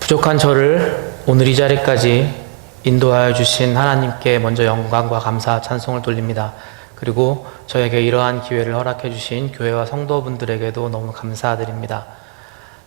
부족한 저를 오늘 이 자리까지 인도하여 주신 하나님께 먼저 영광과 감사, 찬송을 돌립니다. 그리고 저에게 이러한 기회를 허락해 주신 교회와 성도분들에게도 너무 감사드립니다.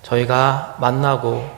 저희가 만나고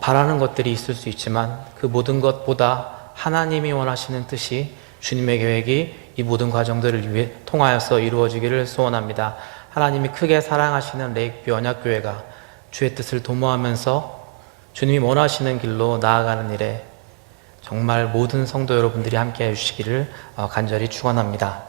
바라는 것들이 있을 수 있지만 그 모든 것보다 하나님이 원하시는 뜻이, 주님의 계획이 이 모든 과정들을 위해 통하여서 이루어지기를 소원합니다. 하나님이 크게 사랑하시는 레이크뷰 언약교회가 주의 뜻을 도모하면서 주님이 원하시는 길로 나아가는 일에 정말 모든 성도 여러분들이 함께 해주시기를 간절히 축원합니다.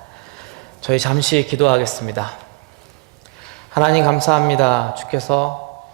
저희 잠시 기도하겠습니다. 하나님 감사합니다. 주께서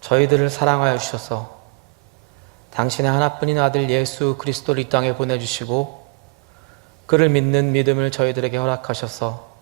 저희들을 사랑하여 주셔서 당신의 하나뿐인 아들 예수 그리스도를 이 땅에 보내주시고 그를 믿는 믿음을 저희들에게 허락하셔서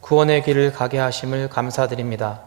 구원의 길을 가게 하심을 감사드립니다.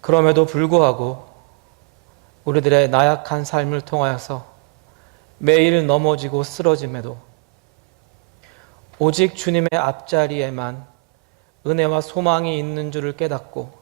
그럼에도 불구하고 우리들의 나약한 삶을 통하여서 매일 넘어지고 쓰러짐에도 오직 주님의 앞자리에만 은혜와 소망이 있는 줄을 깨닫고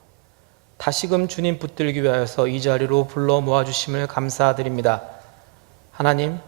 다시금 주님 붙들기 위하여서 이 자리로 불러 모아주심을 감사드립니다. 하나님,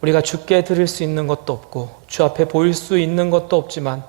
우리가 주께 드릴 수 있는 것도 없고 주 앞에 보일 수 있는 것도 없지만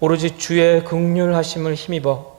오로지 주의 긍휼하심을 힘입어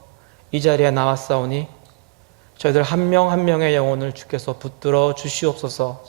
이 자리에 나왔사오니 저희들 한 명 한 명의 영혼을 주께서 붙들어 주시옵소서.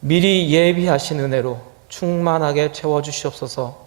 미리 예비하신 은혜로 충만하게 채워주시옵소서.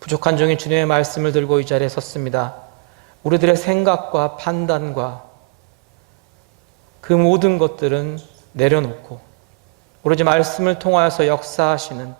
부족한 종이 주님의 말씀을 들고 이 자리에 섰습니다. 우리들의 생각과 판단과 그 모든 것들은 내려놓고 오로지 말씀을 통하여서 역사하시는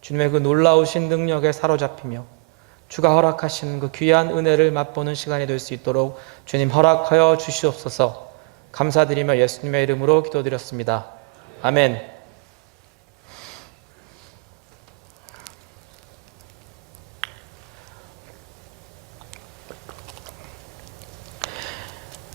주님의 그 놀라우신 능력에 사로잡히며 주가 허락하신 그 귀한 은혜를 맛보는 시간이 될 수 있도록 주님 허락하여 주시옵소서. 감사드리며 예수님의 이름으로 기도드렸습니다. 아멘.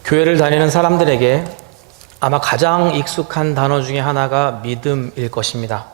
교회를 다니는 사람들에게 아마 가장 익숙한 단어 중에 하나가 믿음일 것입니다.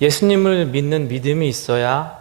예수님을 믿는 믿음이 있어야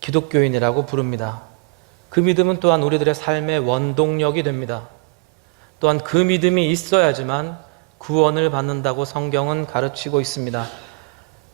기독교인이라고 부릅니다. 그 믿음은 또한 우리들의 삶의 원동력이 됩니다. 또한 그 믿음이 있어야지만 구원을 받는다고 성경은 가르치고 있습니다.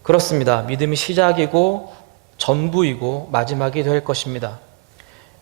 그렇습니다. 믿음이 시작이고 전부이고 마지막이 될 것입니다.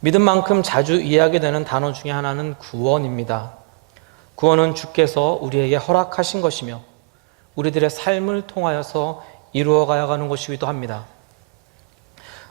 믿음만큼 자주 이야기되는 단어 중에 하나는 구원입니다. 구원은 주께서 우리에게 허락하신 것이며 우리들의 삶을 통하여서 이루어가야 하는 것이기도 합니다.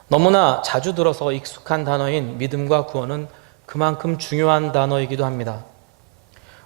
너무나 자주 들어서 익숙한 단어인 믿음과 구원은 그만큼 중요한 단어이기도 합니다.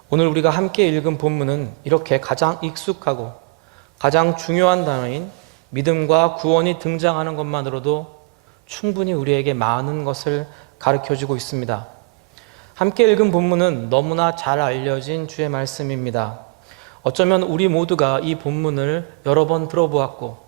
오늘 우리가 함께 읽은 본문은 이렇게 가장 익숙하고 가장 중요한 단어인 믿음과 구원이 등장하는 것만으로도 충분히 우리에게 많은 것을 가르쳐주고 있습니다. 함께 읽은 본문은 너무나 잘 알려진 주의 말씀입니다. 어쩌면 우리 모두가 이 본문을 여러 번 들어보았고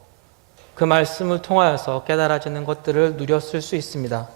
그 말씀을 통하여서 깨달아지는 것들을 누렸을 수 있습니다.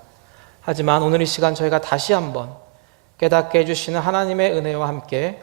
하지만 오늘 이 시간 저희가 다시 한번 깨닫게 해주시는 하나님의 은혜와 함께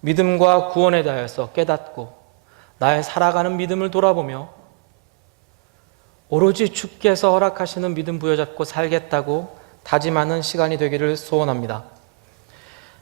믿음과 구원에 대하여서 깨닫고 나의 살아가는 믿음을 돌아보며 오로지 주께서 허락하시는 믿음 부여잡고 살겠다고 다짐하는 시간이 되기를 소원합니다.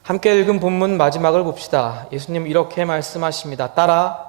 함께 읽은 본문 마지막을 봅시다. 예수님 이렇게 말씀하십니다. 따라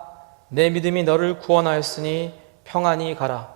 내 믿음이 너를 구원하였으니 평안히 가라.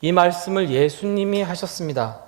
이 말씀을 예수님이 하셨습니다.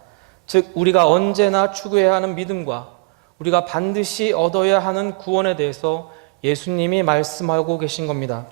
즉 우리가 언제나 추구해야 하는 믿음과 우리가 반드시 얻어야 하는 구원에 대해서 예수님이 말씀하고 계신 겁니다.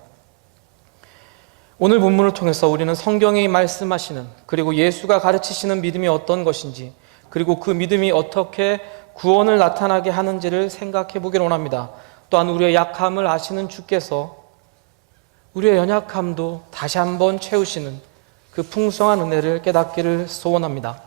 오늘 본문을 통해서 우리는 성경이 말씀하시는 그리고 예수가 가르치시는 믿음이 어떤 것인지 그리고 그 믿음이 어떻게 구원을 나타나게 하는지를 생각해 보기를 원합니다. 또한 우리의 약함을 아시는 주께서 우리의 연약함도 다시 한번 채우시는 그 풍성한 은혜를 깨닫기를 소원합니다.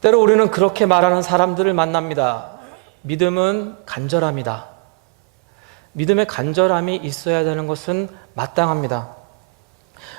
때로 우리는 그렇게 말하는 사람들을 만납니다. 믿음은 간절합니다. 믿음의 간절함이 있어야 되는 것은 마땅합니다.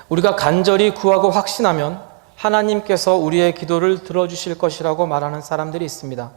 우리가 간절히 구하고 확신하면 하나님께서 우리의 기도를 들어주실 것이라고 말하는 사람들이 있습니다.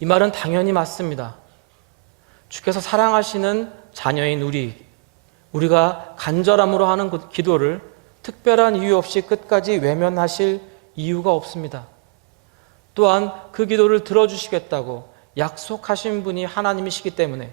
이 말은 당연히 맞습니다. 주께서 사랑하시는 자녀인 우리가 간절함으로 하는 기도를 특별한 이유 없이 끝까지 외면하실 이유가 없습니다. 또한 그 기도를 들어주시겠다고 약속하신 분이 하나님이시기 때문에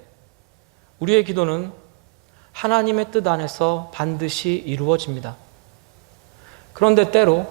우리의 기도는 하나님의 뜻 안에서 반드시 이루어집니다. 그런데 때로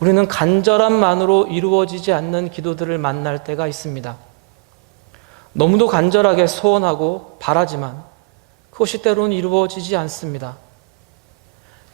우리는 간절함만으로 이루어지지 않는 기도들을 만날 때가 있습니다. 너무도 간절하게 소원하고 바라지만 그것이 때로는 이루어지지 않습니다.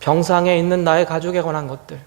병상에 있는 나의 가족에 관한 것들,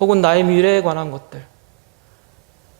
혹은 나의 미래에 관한 것들,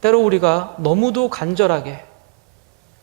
때로 우리가 너무도 간절하게,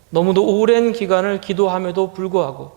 너무도 오랜 기간을 기도함에도 불구하고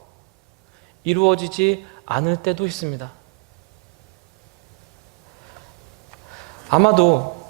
이루어지지 않을 때도 있습니다. 아마도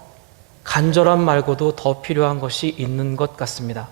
간절함 말고도 더 필요한 것이 있는 것 같습니다.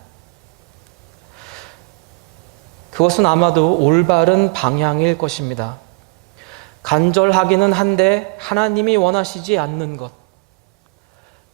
그것은 아마도 올바른 방향일 것입니다. 간절하기는 한데 하나님이 원하시지 않는 것,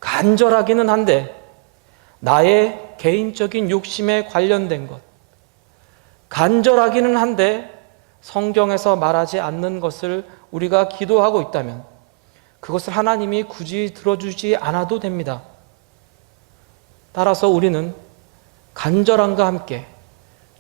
간절하기는 한데 나의 개인적인 욕심에 관련된 것, 간절하기는 한데 성경에서 말하지 않는 것을 우리가 기도하고 있다면 그것을 하나님이 굳이 들어주지 않아도 됩니다. 따라서 우리는 간절함과 함께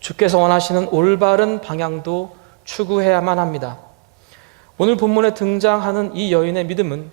주께서 원하시는 올바른 방향도 추구해야만 합니다. 오늘 본문에 등장하는 이 여인의 믿음은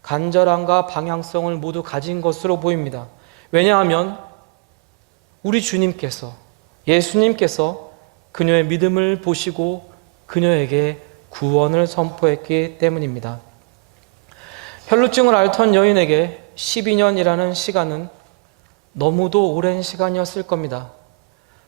간절함과 방향성을 모두 가진 것으로 보입니다. 왜냐하면 우리 주님께서, 예수님께서 그녀의 믿음을 보시고 그녀에게 구원을 선포했기 때문입니다. 혈루증을 앓던 여인에게 12년이라는 시간은 너무도 오랜 시간이었을 겁니다.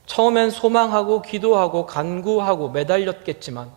처음엔 소망하고 기도하고 간구하고 매달렸겠지만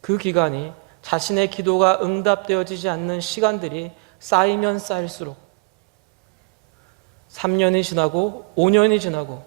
그 기간이 자신의 기도가 응답되어지지 않는 시간들이 쌓이면 쌓일수록 3년이 지나고 5년이 지나고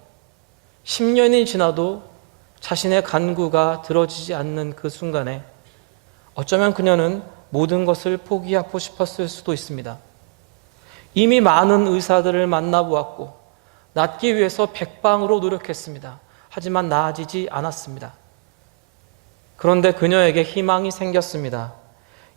10년이 지나도 자신의 간구가 들어지지 않는 그 순간에 어쩌면 그녀는 모든 것을 포기하고 싶었을 수도 있습니다. 이미 많은 의사들을 만나보았고 낫기 위해서 백방으로 노력했습니다. 하지만 나아지지 않았습니다. 그런데 그녀에게 희망이 생겼습니다.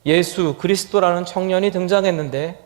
예수 그리스도라는 청년이 등장했는데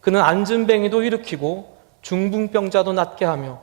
그는 안진뱅이도 일으키고 중풍병자도 낫게 하며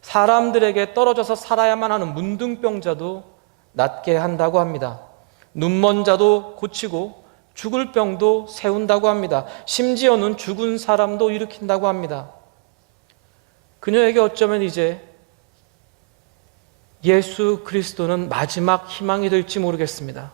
사람들에게 떨어져서 살아야만 하는 문둥병자도 낫게 한다고 합니다. 눈먼 자도 고치고 죽을 병도 세운다고 합니다. 심지어는 죽은 사람도 일으킨다고 합니다. 그녀에게 어쩌면 이제 예수 그리스도는 마지막 희망이 될지 모르겠습니다.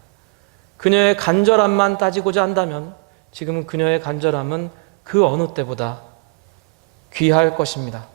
그녀의 간절함만 따지고자 한다면 지금 그녀의 간절함은 그 어느 때보다 귀할 것입니다.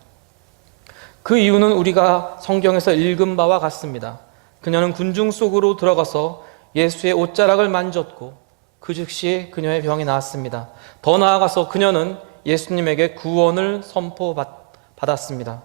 그 이유는 우리가 성경에서 읽은 바와 같습니다. 그녀는 군중 속으로 들어가서 예수의 옷자락을 만졌고 그 즉시 그녀의 병이 나았습니다. 더 나아가서 그녀는 예수님에게 구원을 선포받았습니다.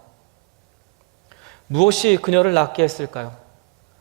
무엇이 그녀를 낫게 했을까요?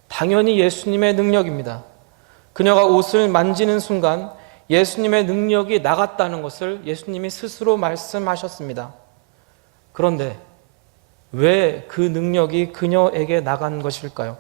당연히 예수님의 능력입니다. 그녀가 옷을 만지는 순간 예수님의 능력이 나갔다는 것을 예수님이 스스로 말씀하셨습니다. 그런데 왜 그 능력이 그녀에게 나간 것일까요?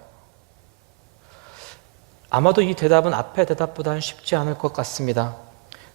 아마도 이 대답은 앞의 대답보다는 쉽지 않을 것 같습니다.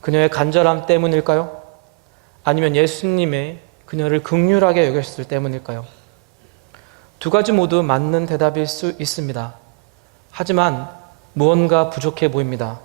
그녀의 간절함 때문일까요? 아니면 예수님의 그녀를 긍휼하게 여겼을 때문일까요? 두 가지 모두 맞는 대답일 수 있습니다. 하지만 무언가 부족해 보입니다.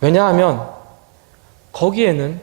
왜냐하면 거기에는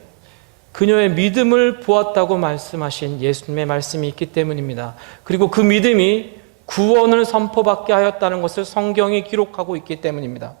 그녀의 믿음을 보았다고 말씀하신 예수님의 말씀이 있기 때문입니다. 그리고 그 믿음이 구원을 선포받게 하였다는 것을 성경이 기록하고 있기 때문입니다.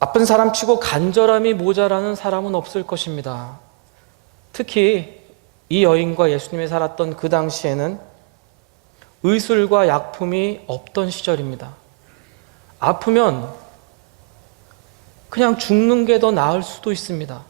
아픈 사람 치고 간절함이 모자라는 사람은 없을 것입니다. 특히 이 여인과 예수님이 살았던 그 당시에는 의술과 약품이 없던 시절입니다. 아프면 그냥 죽는 게 더 나을 수도 있습니다.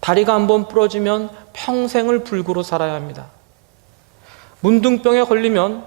다리가 한번 부러지면 평생을 불구로 살아야 합니다. 문둥병에 걸리면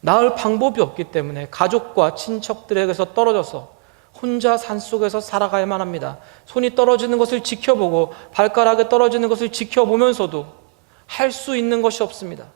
나을 방법이 없기 때문에 가족과 친척들에게서 떨어져서 혼자 산속에서 살아가야만 합니다. 손이 떨어지는 것을 지켜보고 발가락에 떨어지는 것을 지켜보면서도 할 수 있는 것이 없습니다.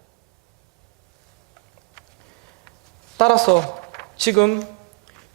따라서 지금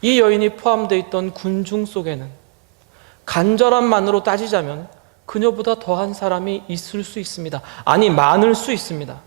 이 여인이 포함되어 있던 군중 속에는 간절함만으로 따지자면 그녀보다 더한 사람이 있을 수 있습니다. 아니, 많을 수 있습니다.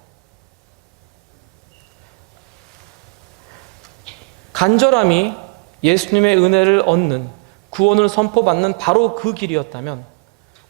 간절함이 예수님의 은혜를 얻는, 구원을 선포받는 바로 그 길이었다면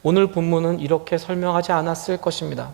오늘 본문은 이렇게 설명하지 않았을 것입니다.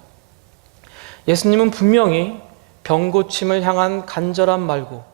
예수님은 분명히 병고침을 향한 간절함 말고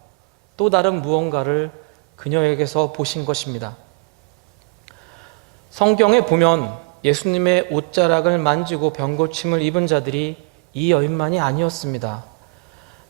또 다른 무언가를 그녀에게서 보신 것입니다. 성경에 보면 예수님의 옷자락을 만지고 병고침을 입은 자들이 이 여인만이 아니었습니다.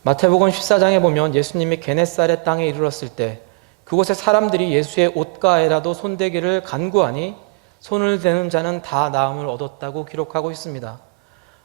마태복음 14장에 보면 예수님이 게네사렛 땅에 이르렀을 때 그곳에 사람들이 예수의 옷가에라도 손대기를 간구하니 손을 대는 자는 다 나음을 얻었다고 기록하고 있습니다.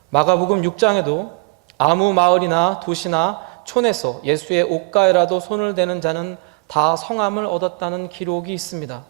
마가복음 6장에도 아무 마을이나 도시나 촌에서 예수의 옷가에라도 손을 대는 자는 다 성함을 얻었다는 기록이 있습니다.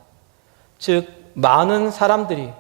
즉, 많은 사람들이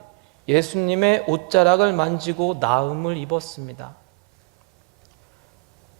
예수님의 옷자락을 만지고 나음을 입었습니다.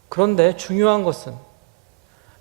그런데 중요한 것은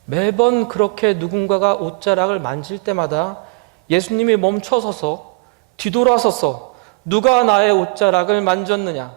매번 그렇게 누군가가 옷자락을 만질 때마다 예수님이 멈춰서서 뒤돌아서서 누가 나의 옷자락을 만졌느냐,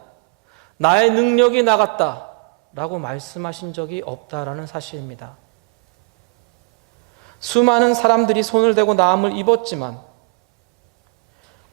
나의 능력이 나갔다 라고 말씀하신 적이 없다라는 사실입니다. 수많은 사람들이 손을 대고 나음을 입었지만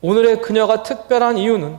오늘의 그녀가 특별한 이유는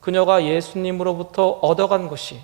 그녀가 예수님으로부터 얻어간 것이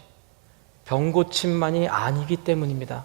병고침만이 아니기 때문입니다.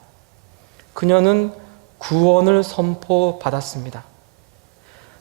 그녀는 구원을 선포받았습니다.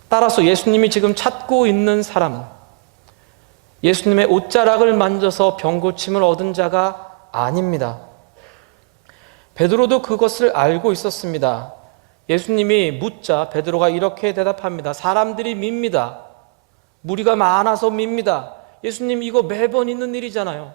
따라서 예수님이 지금 찾고 있는 사람은 예수님의 옷자락을 만져서 병고침을 얻은 자가 아닙니다. 베드로도 그것을 알고 있었습니다. 예수님이 묻자 베드로가 이렇게 대답합니다. 사람들이 밉니다. 무리가 많아서 밉니다. 예수님, 이거 매번 있는 일이잖아요.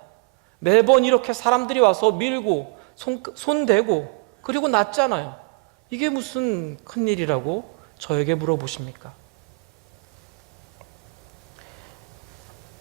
매번 이렇게 사람들이 와서 밀고 손 대고 그리고 낫잖아요. 이게 무슨 큰일이라고 저에게 물어보십니까?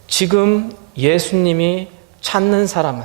지금 예수님이 찾는 사람은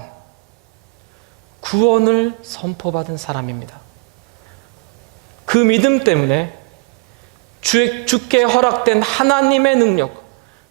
구원을 선포받은 사람입니다. 그 믿음 때문에 주께 허락된 하나님의 능력,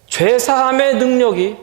죄사함의 능력이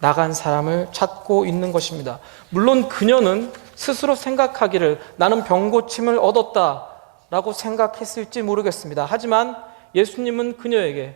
나간 사람을 찾고 있는 것입니다. 물론 그녀는 스스로 생각하기를 나는 병고침을 얻었다라고 생각했을지 모르겠습니다. 하지만 예수님은 그녀에게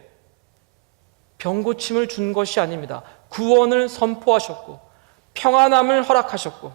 병고침을 준 것이 아닙니다. 구원을 선포하셨고 평안함을 허락하셨고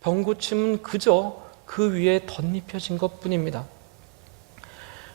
병고침은 그저 그 위에 덧입혀진 것뿐입니다.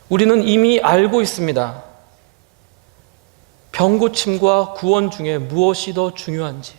우리는 이미 알고 있습니다. 병고침과 구원 중에 무엇이 더 중요한지.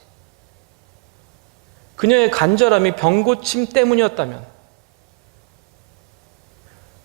그녀의 간절함이 병고침 때문이었다면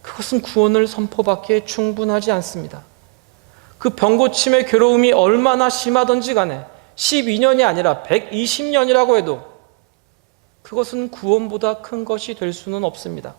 그것은 구원을 선포받기에 충분하지 않습니다. 그 병고침의 괴로움이 얼마나 심하던지 간에 12년이 아니라 120년이라고 해도 그것은 구원보다 큰 것이 될 수는 없습니다.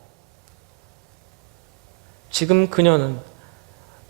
지금 그녀는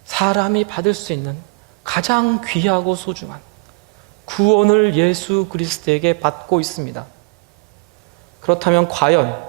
사람이 받을 수 있는 가장 귀하고 소중한 구원을 예수 그리스도에게 받고 있습니다. 그렇다면 과연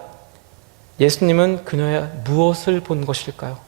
예수님은 그녀의 무엇을 본 것일까요?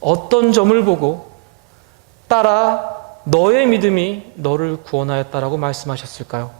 어떤 점을 보고 따라 너의 믿음이 너를 구원하였다라고 말씀하셨을까요?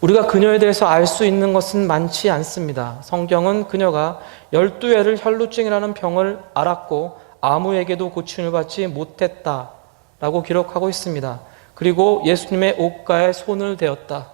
우리가 그녀에 대해서 알 수 있는 것은 많지 않습니다. 성경은 그녀가 12회를 혈루증이라는 병을 앓았고 아무에게도 고침을 받지 못했다라고 기록하고 있습니다. 그리고 예수님의 옷가에 손을 대었다.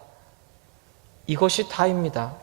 이것이 다입니다.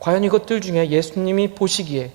과연 이것들 중에 예수님이 보시기에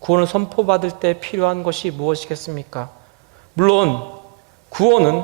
구원을 선포받을 때 필요한 것이 무엇이겠습니까? 물론 구원은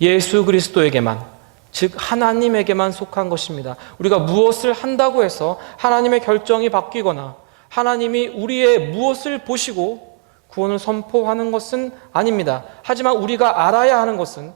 예수 그리스도에게만, 즉 하나님에게만 속한 것입니다. 우리가 무엇을 한다고 해서 하나님의 결정이 바뀌거나 하나님이 우리의 무엇을 보시고 구원을 선포하는 것은 아닙니다. 하지만 우리가 알아야 하는 것은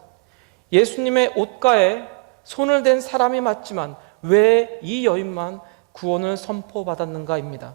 예수님의 옷가에 손을 댄 사람이 맞지만 왜 이 여인만 구원을 선포받았는가입니다.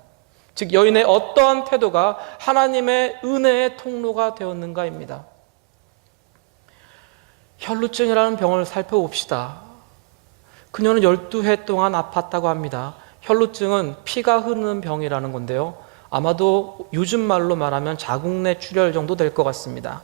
즉 여인의 어떠한 태도가 하나님의 은혜의 통로가 되었는가입니다. 혈루증이라는 병을 살펴봅시다. 그녀는 12해 동안 아팠다고 합니다. 혈루증은 피가 흐르는 병이라는 건데요. 아마도 요즘 말로 말하면 자궁내 출혈 정도 될 것 같습니다.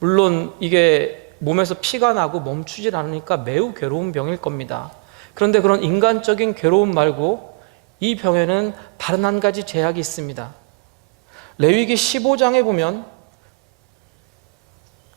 물론 이게 몸에서 피가 나고 멈추질 않으니까 매우 괴로운 병일 겁니다. 그런데 그런 인간적인 괴로움 말고 이 병에는 다른 한 가지 제약이 있습니다. 레위기 15장에 보면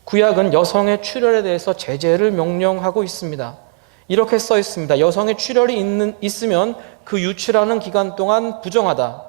구약은 여성의 출혈에 대해서 제재를 명령하고 있습니다. 이렇게 써 있습니다. 여성의 출혈이 있으면 그 유출하는 기간 동안 부정하다.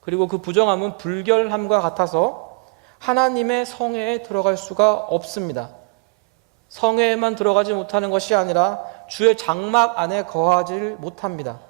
그리고 그 부정함은 불결함과 같아서 하나님의 성회에 들어갈 수가 없습니다. 성회에만 들어가지 못하는 것이 아니라 주의 장막 안에 거하지 못합니다.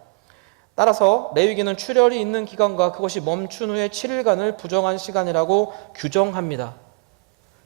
따라서 레위기는 출혈이 있는 기간과 그것이 멈춘 후에 7일간을 부정한 시간이라고 규정합니다.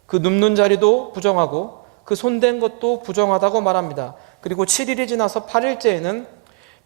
그 눕는 자리도 부정하고 그 손댄 것도 부정하다고 말합니다. 그리고 7일이 지나서 8일째에는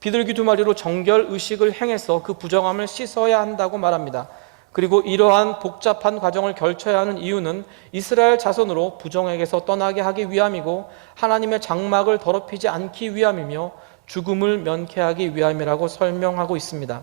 비둘기 2마리로 정결 의식을 행해서 그 부정함을 씻어야 한다고 말합니다. 그리고 이러한 복잡한 과정을 걸쳐야 하는 이유는 이스라엘 자손으로 부정에게서 떠나게 하기 위함이고 하나님의 장막을 더럽히지 않기 위함이며 죽음을 면케하기 위함이라고 설명하고 있습니다.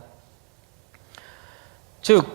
즉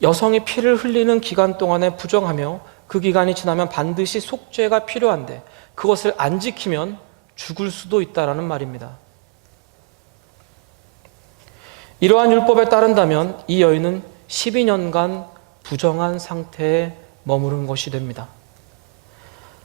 여성이 피를 흘리는 기간 동안에 부정하며 그 기간이 지나면 반드시 속죄가 필요한데 그것을 안 지키면 죽을 수도 있다라는 말입니다. 이러한 율법에 따른다면 이 여인은 12년간 부정한 상태에 머무른 것이 됩니다.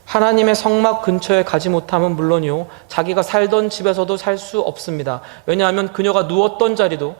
하나님의 성막 근처에 가지 못함은 물론이요, 자기가 살던 집에서도 살 수 없습니다. 왜냐하면 그녀가 누웠던 자리도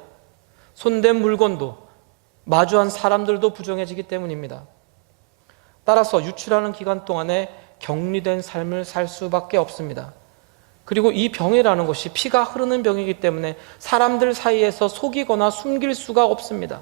손댄 물건도 마주한 사람들도 부정해지기 때문입니다. 따라서 유출하는 기간 동안에 격리된 삶을 살 수밖에 없습니다. 그리고 이 병이라는 것이 피가 흐르는 병이기 때문에 사람들 사이에서 속이거나 숨길 수가 없습니다.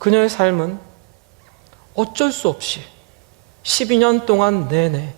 그녀의 삶은 어쩔 수 없이 12년 동안 내내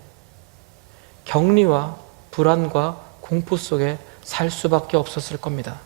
격리와 불안과 공포 속에 살 수밖에 없었을 겁니다.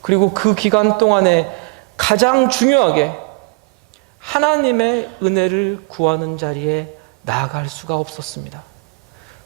그리고 그 기간 동안에 가장 중요하게 하나님의 은혜를 구하는 자리에 나아갈 수가 없었습니다.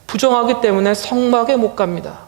부정하기 때문에 성막에 못 갑니다.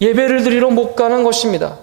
예배를 드리러 못 가는 것입니다.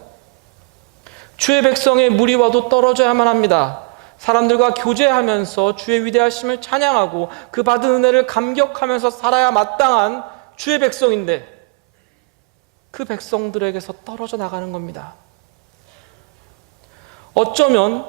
주의 백성의 무리와도 떨어져야만 합니다. 사람들과 교제하면서 주의 위대하심을 찬양하고 그 받은 은혜를 감격하면서 살아야 마땅한 주의 백성인데 그 백성들에게서 떨어져 나가는 겁니다. 어쩌면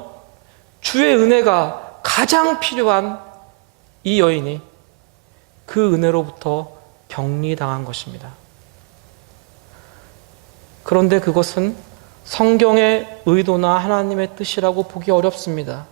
주의 은혜가 가장 필요한 이 여인이 그 은혜로부터 격리당한 것입니다. 그런데 그것은 성경의 의도나 하나님의 뜻이라고 보기 어렵습니다.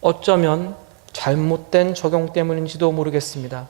어쩌면 잘못된 적용 때문인지도 모르겠습니다.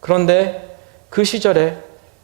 그런데 그 시절에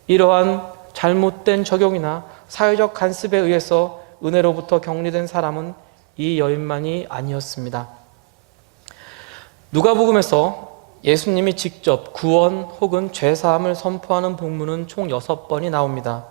이러한 잘못된 적용이나 사회적 간섭에 의해서 은혜로부터 격리된 사람은 이 여인만이 아니었습니다. 누가복음에서 예수님이 직접 구원 혹은 죄사함을 선포하는 본문은 총 6번이 나옵니다.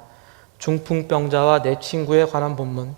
중풍병자와 내 친구에 관한 본문,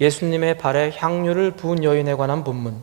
예수님의 발에 향유를 부은 여인에 관한 본문,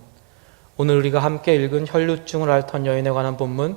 오늘 우리가 함께 읽은 혈루증을 앓던 여인에 관한 본문,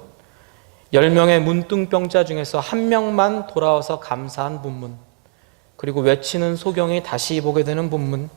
10명의 문둥병자 중에서 1명만 돌아와서 감사한 본문, 그리고 외치는 소경이 다시 보게 되는 본문,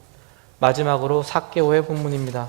마지막으로 삭개오의 본문입니다.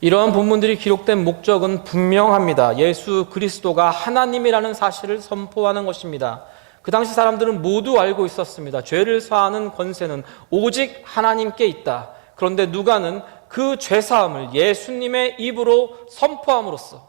이러한 본문들이 기록된 목적은 분명합니다. 예수 그리스도가 하나님이라는 사실을 선포하는 것입니다. 그 당시 사람들은 모두 알고 있었습니다. 죄를 사하는 권세는 오직 하나님께 있다. 그런데 누가는 그 죄사함을 예수님의 입으로 선포함으로써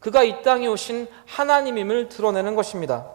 그가 이 땅에 오신 하나님임을 드러내는 것입니다.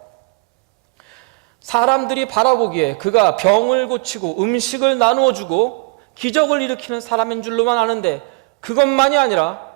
사람들이 바라보기에 그가 병을 고치고 음식을 나누어 주고 기적을 일으키는 사람인 줄로만 아는데 그것만이 아니라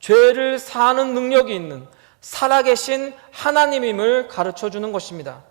죄를 사하는 능력이 있는 살아계신 하나님임을 가르쳐주는 것입니다.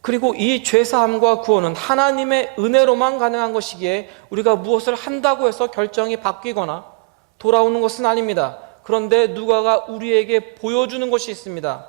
그리고 이 죄사함과 구원은 하나님의 은혜로만 가능한 것이기에 우리가 무엇을 한다고 해서 결정이 바뀌거나 돌아오는 것은 아닙니다. 그런데 누가가 우리에게 보여주는 것이 있습니다.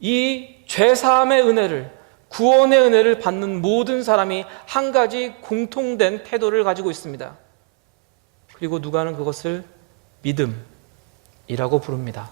이 죄사함의 은혜를, 구원의 은혜를 받는 모든 사람이 한 가지 공통된 태도를 가지고 있습니다. 그리고 누가는 그것을 믿음이라고 부릅니다.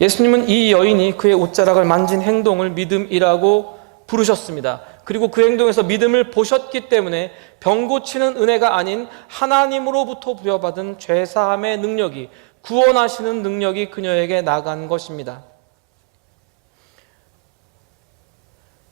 예수님은 이 여인이 그의 옷자락을 만진 행동을 믿음이라고 부르셨습니다. 그리고 그 행동에서 믿음을 보셨기 때문에 병 고치는 은혜가 아닌 하나님으로부터 부여받은 죄사함의 능력이, 구원하시는 능력이 그녀에게 나간 것입니다.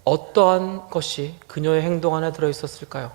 어떠한 것이 그녀의 행동 안에 들어있었을까요?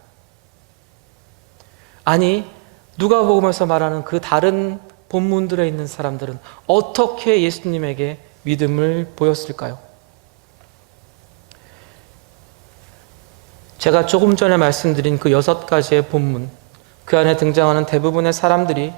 아니, 누가복음에서 말하는 그 다른 본문들에 있는 사람들은 어떻게 예수님에게 믿음을 보였을까요? 제가 조금 전에 말씀드린 그 6가지의 본문, 그 안에 등장하는 대부분의 사람들이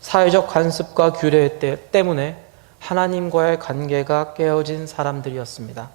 사회적 관습과 규례 때문에 하나님과의 관계가 깨어진 사람들이었습니다.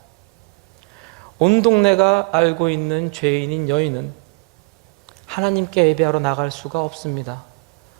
온 동네가 알고 있는 죄인인 여인은 하나님께 예배하러 나갈 수가 없습니다.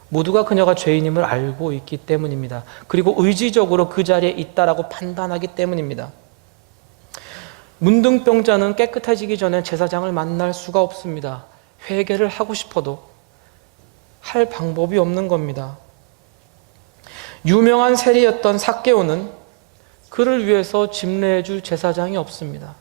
모두가 그녀가 죄인임을 알고 있기 때문입니다. 그리고 의지적으로 그 자리에 있다라고 판단하기 때문입니다. 문둥병자는 깨끗해지기 전에 제사장을 만날 수가 없습니다. 회개를 하고 싶어도 할 방법이 없는 겁니다. 유명한 세리였던 삭개오는 그를 위해서 집례해줄 제사장이 없습니다.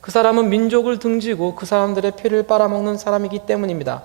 그 사람은 민족을 등지고 그 사람들의 피를 빨아먹는 사람이기 때문입니다.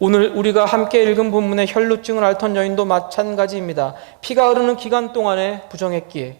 오늘 우리가 함께 읽은 본문의 혈루증을 앓던 여인도 마찬가지입니다. 피가 흐르는 기간 동안에 부정했기에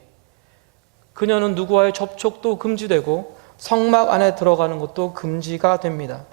그녀는 누구와의 접촉도 금지되고 성막 안에 들어가는 것도 금지가 됩니다.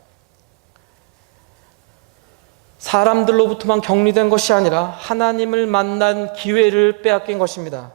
사람들로부터만 격리된 것이 아니라 하나님을 만난 기회를 빼앗긴 것입니다.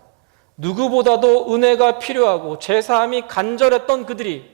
누구보다도 은혜가 필요하고 제사함이 간절했던 그들이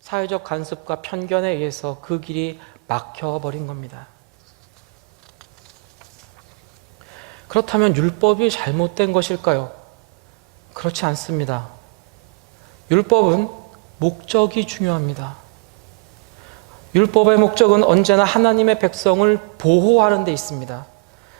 사회적 간섭과 편견에 의해서 그 길이 막혀버린 겁니다. 그렇다면 율법이 잘못된 것일까요? 그렇지 않습니다. 율법은 목적이 중요합니다. 율법의 목적은 언제나 하나님의 백성을 보호하는 데 있습니다.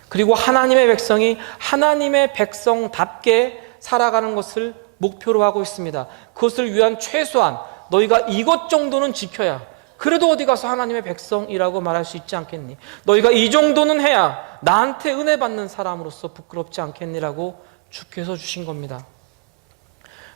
그리고 하나님의 백성이 하나님의 백성답게 살아가는 것을 목표로 하고 있습니다. 그것을 위한 최소한 너희가 이것 정도는 지켜야 그래도 어디 가서 하나님의 백성이라고 말할 수 있지 않겠니? 너희가 이 정도는 해야 나한테 은혜 받는 사람으로서 부끄럽지 않겠니라고 주께서 주신 겁니다.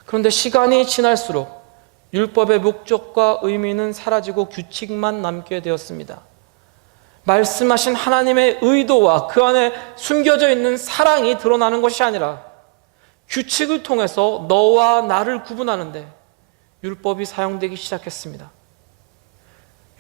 그런데 시간이 지날수록 율법의 목적과 의미는 사라지고 규칙만 남게 되었습니다. 말씀하신 하나님의 의도와 그 안에 숨겨져 있는 사랑이 드러나는 것이 아니라 규칙을 통해서 너와 나를 구분하는데 율법이 사용되기 시작했습니다.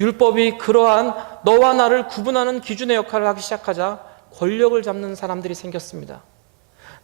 율법이 그러한 너와 나를 구분하는 기준의 역할을 하기 시작하자 권력을 잡는 사람들이 생겼습니다.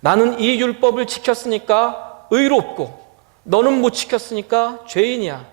나는 이 율법을 지켰으니까 의롭고 너는 못 지켰으니까 죄인이야.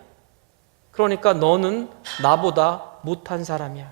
그러니까 너는 나보다 못한 사람이야.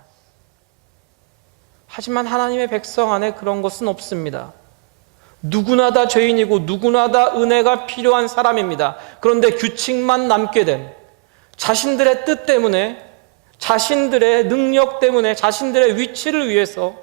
하지만 하나님의 백성 안에 그런 것은 없습니다. 누구나 다 죄인이고 누구나 다 은혜가 필요한 사람입니다. 그런데 규칙만 남게 된 자신들의 뜻 때문에, 자신들의 능력 때문에, 자신들의 위치를 위해서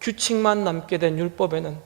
규칙만 남게 된 율법에는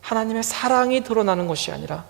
하나님의 사랑이 드러나는 것이 아니라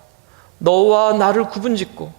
너와 나를 구분짓고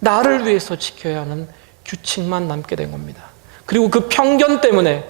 나를 위해서 지켜야 하는 규칙만 남게 된 겁니다. 그리고 그 편견 때문에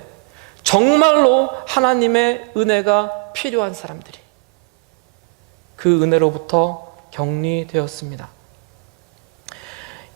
정말로 하나님의 은혜가 필요한 사람들이 그 은혜로부터 격리되었습니다.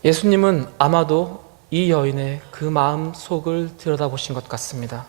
예수님은 아마도 이 여인의 그 마음 속을 들여다보신 것 같습니다.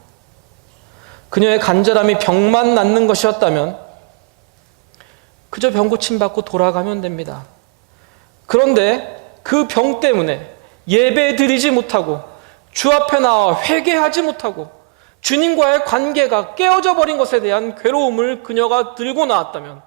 그녀의 간절함이 병만 낫는 것이었다면 그저 병 고침받고 돌아가면 됩니다. 그런데 그 병 때문에 예배 드리지 못하고 주 앞에 나와 회개하지 못하고 주님과의 관계가 깨어져 버린 것에 대한 괴로움을 그녀가 들고 나왔다면,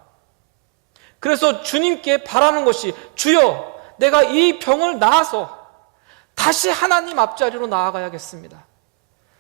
그래서 주님께 바라는 것이 주여 내가 이 병을 나아서 다시 하나님 앞자리로 나아가야겠습니다.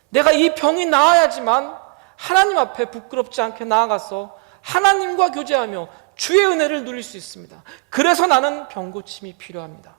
내가 이 병이 나아야지만 하나님 앞에 부끄럽지 않게 나아가서 하나님과 교제하며 주의 은혜를 누릴 수 있습니다. 그래서 나는 병 고침이 필요합니다.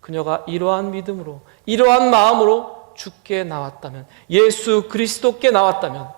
그녀가 이러한 믿음으로, 이러한 마음으로 주께 나왔다면, 예수 그리스도께 나왔다면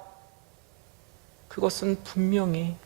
그것은 분명히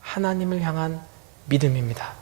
하나님을 향한 믿음입니다.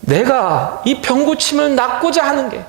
내가 이 병 고침을 낫고자 하는 게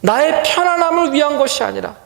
나의 편안함을 위한 것이 아니라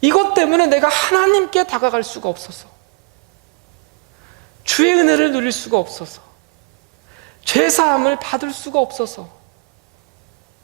이것 때문에 내가 하나님께 다가갈 수가 없어서 주의 은혜를 누릴 수가 없어서, 죄사함을 받을 수가 없어서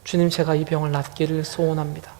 주님, 제가 이 병을 낫기를 소원합니다.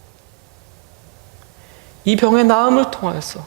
이 병의 나음을 통하여서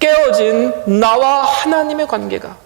깨어진 나와 하나님의 관계가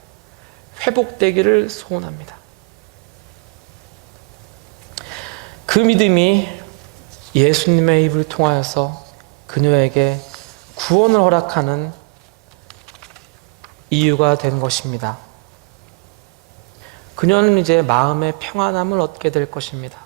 회복되기를 소원합니다. 그 믿음이 예수님의 입을 통하여서 그녀에게 구원을 허락하는 이유가 된 것입니다. 그녀는 이제 마음의 평안함을 얻게 될 것입니다.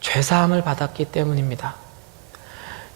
죄사함을 받았기 때문입니다.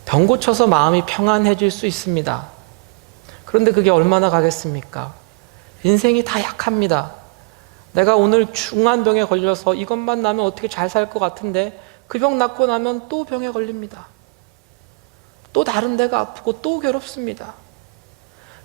병 고쳐서 마음이 평안해질 수 있습니다. 그런데 그게 얼마나 가겠습니까? 인생이 다 약합니다. 내가 오늘 중한 병에 걸려서 이것만 나면 어떻게 잘 살 것 같은데 그 병 낫고 나면 또 병에 걸립니다. 또 다른 데가 아프고 또 괴롭습니다.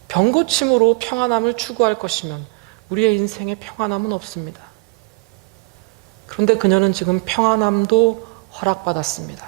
병 고침으로 평안함을 추구할 것이면 우리의 인생에 평안함은 없습니다. 그런데 그녀는 지금 평안함도 허락받았습니다.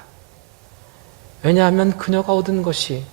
왜냐하면 그녀가 얻은 것이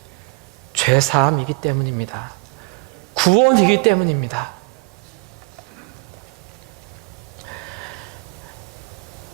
죄사함이기 때문입니다. 구원이기 때문입니다.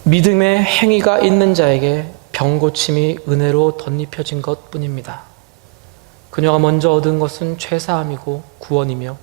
믿음의 행위가 있는 자에게 병고침이 은혜로 덧입혀진 것뿐입니다. 그녀가 먼저 얻은 것은 죄사함이고 구원이며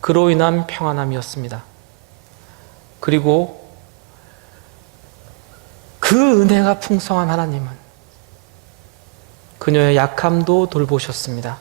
그로 인한 평안함이었습니다. 그리고 그 은혜가 풍성한 하나님은 그녀의 약함도 돌보셨습니다.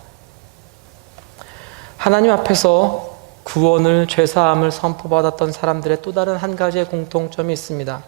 하나님 앞에서 구원을, 죄사함을 선포받았던 사람들의 또 다른 한 가지의 공통점이 있습니다.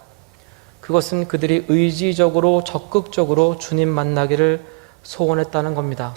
그것은 그들이 의지적으로, 적극적으로 주님 만나기를 소원했다는 겁니다.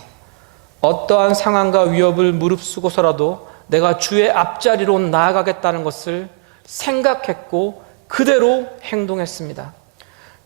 어떠한 상황과 위협을 무릅쓰고서라도 내가 주의 앞자리로 나아가겠다는 것을 생각했고 그대로 행동했습니다.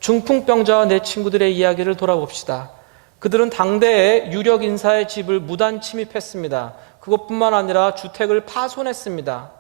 중풍병자와 내 친구들의 이야기를 돌아봅시다. 그들은 당대의 유력 인사의 집을 무단 침입했습니다. 그것뿐만 아니라 주택을 파손했습니다.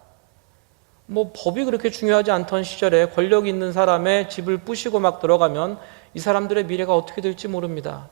법이 그렇게 중요하지 않던 시절에 권력 있는 사람의 집을 부시고 막 들어가면 이 사람들의 미래가 어떻게 될지 모릅니다.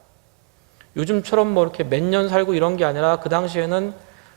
요즘처럼 이렇게 몇 년 살고 이런 게 아니라 그 당시에는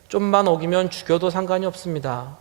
좀만 어기면 죽여도 상관이 없습니다.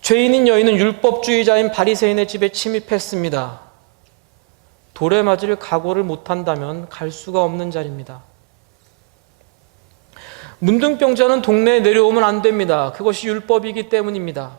죄인인 여인은 율법주의자인 바리새인의 집에 침입했습니다. 돌에 맞을 각오를 못한다면 갈 수가 없는 자리입니다. 문둥병자는 동네에 내려오면 안 됩니다. 그것이 율법이기 때문입니다.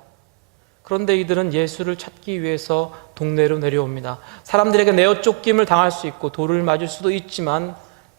그런데 이들은 예수를 찾기 위해서 동네로 내려옵니다. 사람들에게 내어 쫓김을 당할 수 있고 돌을 맞을 수도 있지만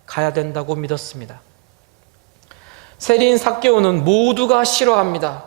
가야 된다고 믿었습니다. 세리인 삭개오는 모두가 싫어합니다.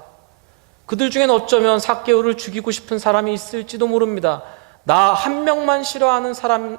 그들 중엔 어쩌면 삭개오를 죽이고 싶은 사람이 있을지도 모릅니다. 나 한 명만 싫어하는 사람,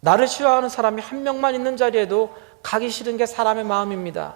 나를 싫어하는 사람이 한 명만 있는 자리에도 가기 싫은 게 사람의 마음입니다.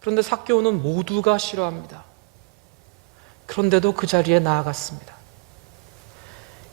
그런데 삭개오는 모두가 싫어합니다. 그런데도 그 자리에 나아갔습니다.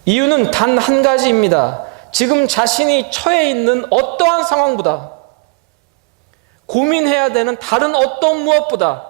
이유는 단 한 가지입니다. 지금 자신이 처해 있는 어떠한 상황보다, 고민해야 되는 다른 어떤 무엇보다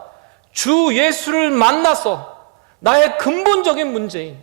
주 예수를 만나서 나의 근본적인 문제인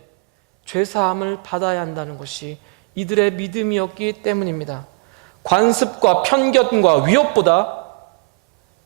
죄사함을 받아야 한다는 것이 이들의 믿음이었기 때문입니다. 관습과 편견과 위협보다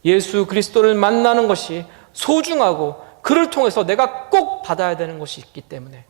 예수 그리스도를 만나는 것이 소중하고 그를 통해서 내가 꼭 받아야 되는 것이 있기 때문에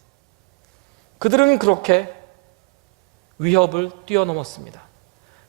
그들은 그렇게 위협을 뛰어넘었습니다.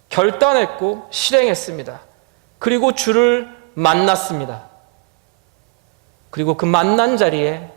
결단했고 실행했습니다. 그리고 주를 만났습니다. 그리고 그 만난 자리에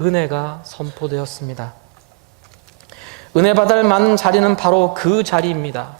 은혜가 선포되었습니다. 은혜 받을 만한 자리는 바로 그 자리입니다.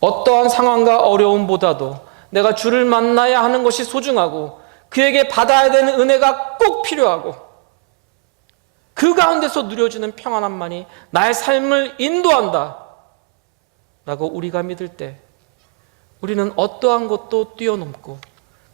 어떠한 상황과 어려움보다도 내가 주를 만나야 하는 것이 소중하고 그에게 받아야 되는 은혜가 꼭 필요하고 그 가운데서 누려지는 평안함만이 나의 삶을 인도한다 라고 우리가 믿을 때 우리는 어떠한 것도 뛰어넘고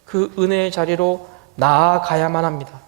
그 은혜의 자리로 나아가야만 합니다.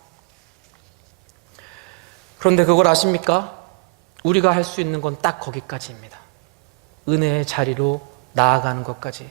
그런데 그걸 아십니까? 우리가 할 수 있는 건 딱 거기까지입니다. 은혜의 자리로 나아가는 것까지.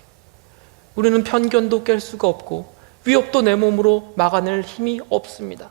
우리는 편견도 깰 수가 없고 위협도 내 몸으로 막아낼 힘이 없습니다.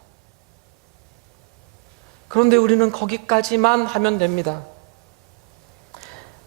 그런데 우리는 거기까지만 하면 됩니다.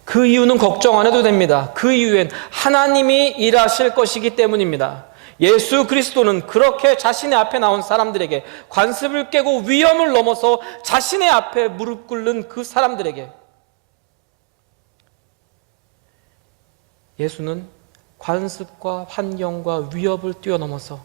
그 이유는 걱정 안 해도 됩니다. 그 이유엔 하나님이 일하실 것이기 때문입니다. 예수 그리스도는 그렇게 자신의 앞에 나온 사람들에게, 관습을 깨고 위험을 넘어서 자신의 앞에 무릎 꿇는 그 사람들에게, 예수는 관습과 환경과 위협을 뛰어넘어서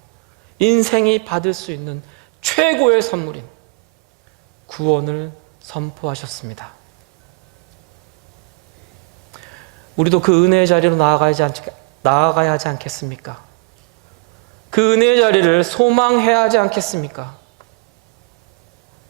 인생이 받을 수 있는 최고의 선물인 구원을 선포하셨습니다. 우리도 그 은혜의 자리로 나아가야 하지 않겠습니까? 그 은혜의 자리를 소망해야 하지 않겠습니까?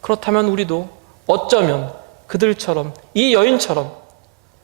그렇다면 우리도 어쩌면 그들처럼, 이 여인처럼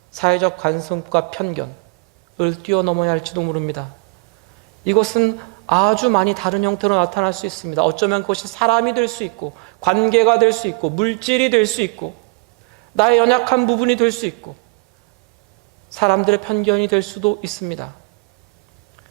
사회적 관습과 편견을 뛰어넘어야 할지도 모릅니다. 이것은 아주 많이 다른 형태로 나타날 수 있습니다. 어쩌면 그것이 사람이 될 수 있고, 관계가 될 수 있고, 물질이 될 수 있고, 나의 연약한 부분이 될 수 있고, 사람들의 편견이 될 수도 있습니다.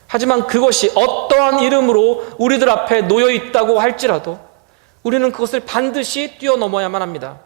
하지만 그것이 어떠한 이름으로 우리들 앞에 놓여 있다고 할지라도 우리는 그것을 반드시 뛰어넘어야만 합니다.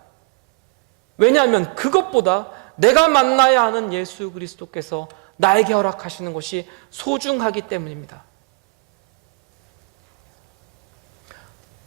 왜냐하면 그것보다 내가 만나야 하는 예수 그리스도께서 나에게 허락하시는 것이 소중하기 때문입니다.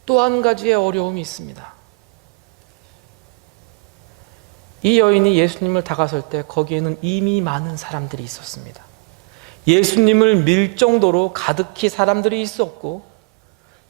또 한 가지의 어려움이 있습니다. 이 여인이 예수님을 다가설 때 거기에는 이미 많은 사람들이 있었습니다. 예수님을 밀 정도로 가득히 사람들이 있었고,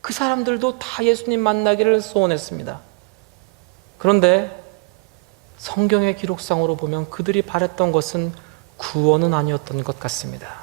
그 사람들도 다 예수님 만나기를 소원했습니다. 그런데 성경의 기록상으로 보면 그들이 바랬던 것은 구원은 아니었던 것 같습니다.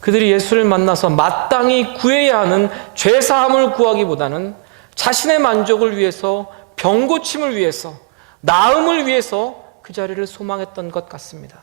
그들이 예수를 만나서 마땅히 구해야 하는 죄사함을 구하기보다는 자신의 만족을 위해서, 병고침을 위해서, 나음을 위해서 그 자리를 소망했던 것 같습니다.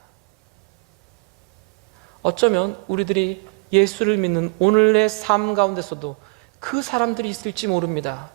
어쩌면 우리들이 예수를 믿는 오늘의 삶 가운데서도 그 사람들이 있을지 모릅니다.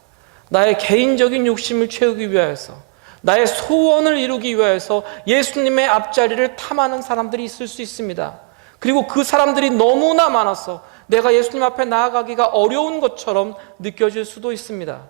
나의 개인적인 욕심을 채우기 위하여서, 나의 소원을 이루기 위하여서 예수님의 앞자리를 탐하는 사람들이 있을 수 있습니다. 그리고 그 사람들이 너무나 많아서 내가 예수님 앞에 나아가기가 어려운 것처럼 느껴질 수도 있습니다.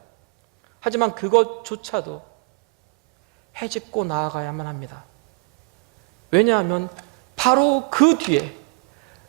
하지만 그것조차도 헤집고 나아가야만 합니다. 왜냐하면 바로 그 뒤에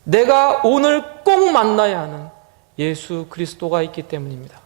내가 오늘 꼭 만나야 하는 예수 그리스도가 있기 때문입니다.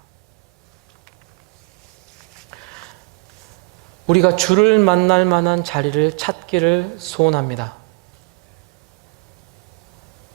우리가 주를 만날 만한 자리를 찾기를 소원합니다.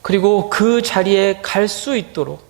그리고 그 자리에 갈 수 있도록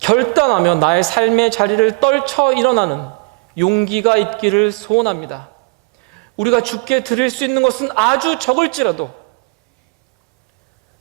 결단하며 나의 삶의 자리를 떨쳐 일어나는 용기가 있기를 소원합니다. 우리가 주께 드릴 수 있는 것은 아주 적을지라도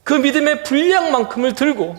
그 믿음의 분량만큼을 들고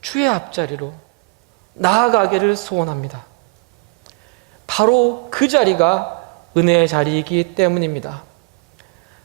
주의 앞자리로 나아가기를 소원합니다. 바로 그 자리가 은혜의 자리이기 때문입니다.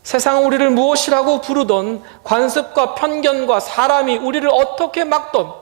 세상은 우리를 무엇이라고 부르던, 관습과 편견과 사람이 우리를 어떻게 막던,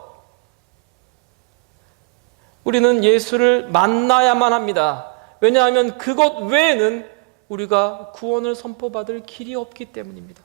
우리는 예수를 만나야만 합니다. 왜냐하면 그것 외에는 우리가 구원을 선포받을 길이 없기 때문입니다.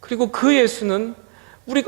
그리고 그 예수는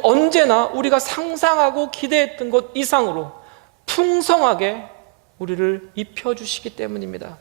언제나 우리가 상상하고 기대했던 것 이상으로 풍성하게 우리를 입혀주시기 때문입니다.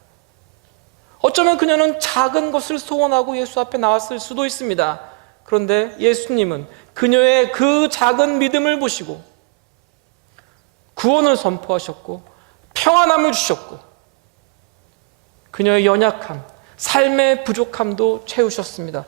어쩌면 그녀는 작은 것을 소원하고 예수 앞에 나왔을 수도 있습니다. 그런데 예수님은 그녀의 그 작은 믿음을 보시고 구원을 선포하셨고 평안함을 주셨고 그녀의 연약함, 삶의 부족함도 채우셨습니다.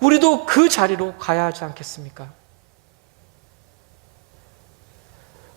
우리도 그 자리로 가야 하지 않겠습니까?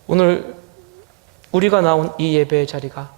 오늘 우리가 나온 이 예배의 자리가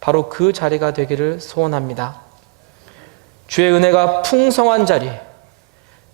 바로 그 자리가 되기를 소원합니다. 주의 은혜가 풍성한 자리,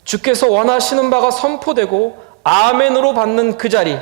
주께서 원하시는 바가 선포되고 아멘으로 받는 그 자리,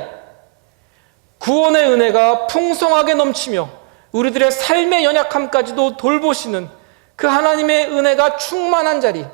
구원의 은혜가 풍성하게 넘치며 우리들의 삶의 연약함까지도 돌보시는 그 하나님의 은혜가 충만한 자리,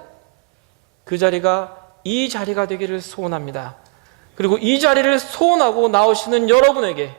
그 자리가 이 자리가 되기를 소원합니다. 그리고 이 자리를 소원하고 나오시는 여러분에게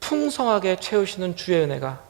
풍성하게 채우시는 주의 은혜가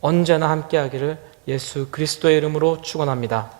언제나 함께하기를 예수 그리스도의 이름으로 축원합니다.